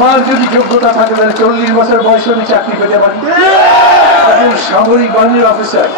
আমার যদি যোগ্যতা থাকে তাহলে 40 বছর বয়সে আমি চাকরি পেতে পারি। একজন সামরিক বাহিনীর অফিসার,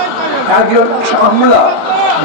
একজন আমলা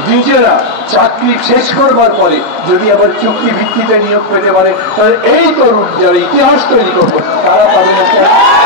নিজেরা চাকরি শেষ করবার পরে যদি আবার চুক্তি ভিত্তিতে নিয়োগ পেতে পারে, তাহলে এই তরুণ যারা ইতিহাস তৈরি করবো তারা পাবে না।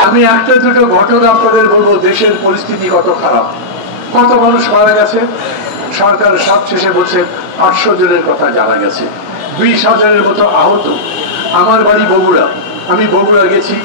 আমি একটা দুটো ঘটনা আপনাদের বলবো, দেশের পরিস্থিতি কত খারাপ, কত মানুষ মারা গেছে। সরকার সব শেষে বলছে 800 জনের কথা জানা গেছে, 20,000-এর মতো আহত। আমার বাড়ি বগুড়া, আমি বগুড়া গেছি,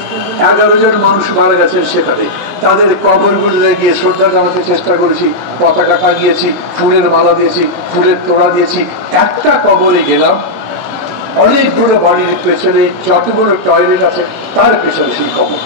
11 জন মানুষ মারা গেছেন সেখানে। তাদের কবরগুলোতে গিয়ে শ্রদ্ধা জানাতে চেষ্টা করেছি, পতাকা টাঙিয়েছি, ফুলের মালা দিয়েছি, ফুলের তোড়া দিয়েছি। একটা কবরে গেলাম, অনেকগুলো বাড়ির পেছনে যতগুলো টয়লেট আছে তার পেছনে সেই কবর।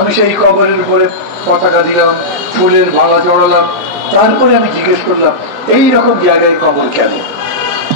আমি সেই কবরের উপরে পতাকা দিলাম, ফুলের মালা জড়ালাম। তারপরে আমি জিজ্ঞেস করলাম, এই রকম জায়গায় কবর কেন?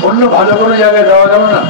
অন্য ভালো কোনো জায়গায় দেওয়া গেল না?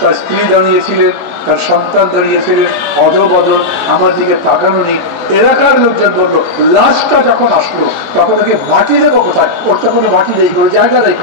তার স্ত্রী দাঁড়িয়েছিলেন, তার সন্তান দাঁড়িয়েছিলেন, অদবদল, আমার দিকে তাকানো নেই। এলাকার লোকজন বললো, লাশটা যখন আসলো তখন ওকে মাটি দেবো কোথায়? ওর তো কোনো মাটি নেই, কোনো জায়গা নেই।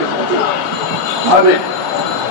ভাবে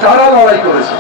তারা লড়াই করেছে,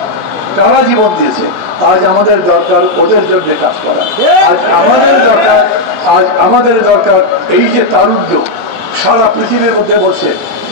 তারা জীবন দিয়েছে। আজ আমাদের দরকার ওদের জন্য কাজ করা। আজ আমাদের দরকার এই যে তারুণ্য সারা পৃথিবীর মধ্যে বলছে,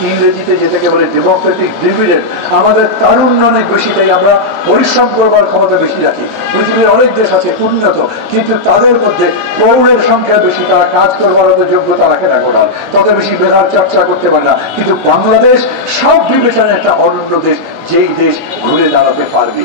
ইংরেজিতে যেটাকে বলে ডেমোক্রেটিক ডিভিডেন্ড, আমাদের তারুণ্য অনেক বেশি, তাই আমরা পরিশ্রম করবার ক্ষমতা বেশি রাখি। পৃথিবীর অনেক দেশ আছে উন্নত, কিন্তু তাদের মধ্যে প্রৌঢ়ের সংখ্যা বেশি, তারা কাজ করবার মতো যোগ্যতা রাখে না, গোটা তত বেশি মেধার চর্চা করতে পারে না। কিন্তু বাংলাদেশ সব বিবেচনায় একটা অনন্য দেশ, যেই দেশ ঘুরে দাঁড়াতে পারবে।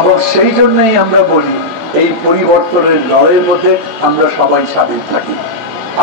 এবং সেই জন্যই আমরা বলি, এই পরিবর্তনের লড়াইয়ের মধ্যে আমরা সবাই স্বাধীন থাকি।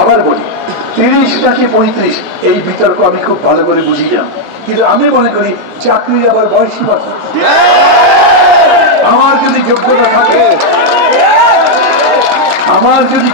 আবার বলি, 30 নাকি 35 এই বিতর্ক আমি খুব ভালো করে বুঝি না, কিন্তু আমি মনে করি চাকরির আবার বয়সী কথা। আমার যদি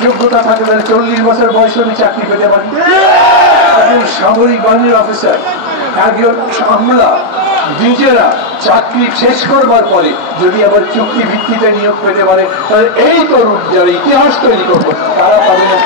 যোগ্যতা থাকে তাহলে 40 বছর বয়সে আমি চাকরি পেতে পারি। একজন সামরিক বাহিনীর অফিসার, একজন আমলা নিজেরা চাকরি শেষ করবার পরে যদি আবার চুক্তি ভিত্তিতে নিয়োগ পেতে পারে, তাহলে এই তরুণ যারা ইতিহাস তৈরি করবো তারা পাবে না।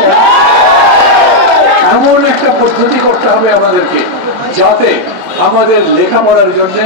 এমন একটা পদ্ধতি করতে হবে আমাদেরকে, যাতে আমাদের লেখাপড়ার জন্য,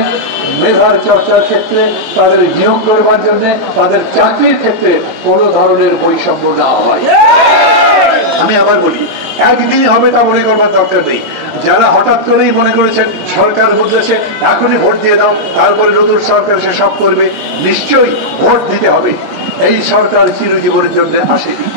মেধার চর্চার ক্ষেত্রে, তাদের নিয়োগ করবার জন্য, তাদের চাকরির ক্ষেত্রে কোনো ধরনের বৈষম্য না হয়। আমি আবার বলি, একদিন হবে তা মনে করবার দরকার নেই। যারা হঠাৎ করেই মনে করেছেন সরকার বদলেছে, এখনই ভোট দিয়ে দাও, তারপরে নতুন সরকার সে সব করবে, নিশ্চয়ই ভোট দিতে হবে। এই সরকার চিরজীবনের জন্য আসেনি।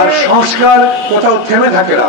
আর সংস্কার কোথাও থেমে থাকে না।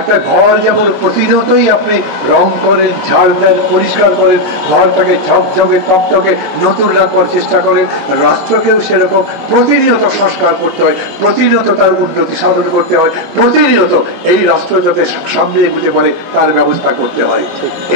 একটা ঘর যেমন প্রতিনিয়তই আপনি রং করেন, ঝাড় দেন, পরিষ্কার করেন, ঘরটাকে ঝকঝকে টকটকে নতুন রাখবার চেষ্টা করেন, রাষ্ট্রকেও সেরকম প্রতিনিয়ত সংস্কার করতে হয়, প্রতিনিয়ত তার উন্নতি সাধন করতে হয়, প্রতিনিয়ত এই রাষ্ট্র যাতে সামনে এগোতে পারে তার ব্যবস্থা করতে হয়।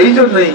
এই জন্যই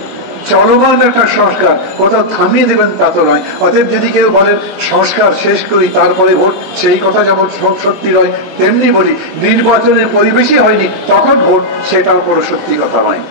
চলমান একটা সংস্কার কোথাও থামিয়ে দেবেন তা তো নয়। অতএব যদি কেউ বলেন সংস্কার শেষ করি তারপরে ভোট, সেই কথা যেমন সত্যি নয়, তেমনি বলি নির্বাচনের পরিবেশই হয়নি তখন ভোট, সেটাও কোনো সত্যি কথা নয়।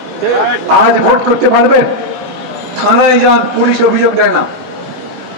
আজ ভোট করতে পারবেন? থানায় যান, পুলিশ অভিযোগ দেয় না।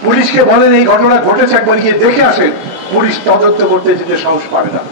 পুলিশকে বলেন এই ঘটনা ঘটেছে, একবার গিয়ে দেখে আসেন, পুলিশ তদন্ত করতে যেতে সাহস পাবে না।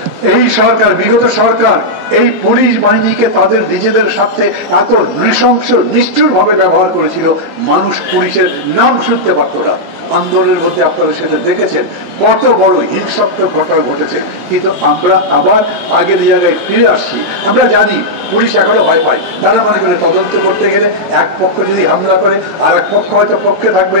এই সরকার, বিগত সরকার এই পুলিশ বাহিনীকে তাদের নিজেদের স্বার্থে এত নৃশংস নিষ্ঠুর ভাবে ব্যবহার করেছিল, মানুষ পুলিশের নাম শুনতে পারত না। আন্দোলনের মধ্যে আপনারা সেটা দেখেছেন, কত বড় হিংসাত্মক ঘটনা ঘটেছে। কিন্তু আমরা আবার আগের জায়গায় ফিরে আসছি। আমরা জানি পুলিশ এখনো ভয় পায়, তারা মনে করে তদন্ত করতে গেলে এক পক্ষ যদি হামলা করে আর এক পক্ষ হয়তো পক্ষে থাকবে,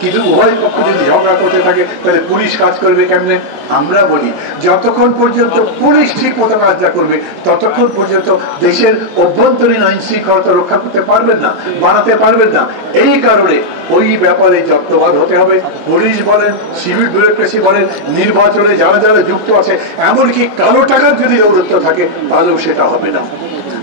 কিন্তু উভয় পক্ষ যদি ঝগড়া করতে থাকে তাহলে পুলিশ কাজ করবে কেমনে? আমরা বলি যতক্ষণ পর্যন্ত পুলিশ ঠিক মতো কাজটা করবে ততক্ষণ পর্যন্ত দেশের অভ্যন্তরীণ আইন শৃঙ্খলতা রক্ষা করতে পারবেন না, বানাতে পারবেন না। এই কারণে ওই ব্যাপারে যত্নবান হতে হবে। পুলিশ বলেন, সিভিল ব্যুরোক্রেসি বলেন, নির্বাচনে যারা যারা যুক্ত আছে, এমনকি কালো টাকার যদি দৌরত্ব থাকে তাহলেও সেটা হবে না।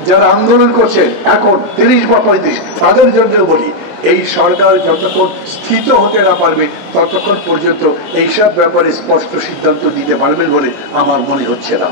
যারা আন্দোলন করছে এখন 30 বা 35, তাদের জন্য বলি এই সরকার যতক্ষণ স্থিত হতে না পারবে ততক্ষণ পর্যন্ত এইসব ব্যাপারে স্পষ্ট সিদ্ধান্ত দিতে পারবেন বলে আমার মনে হচ্ছে না।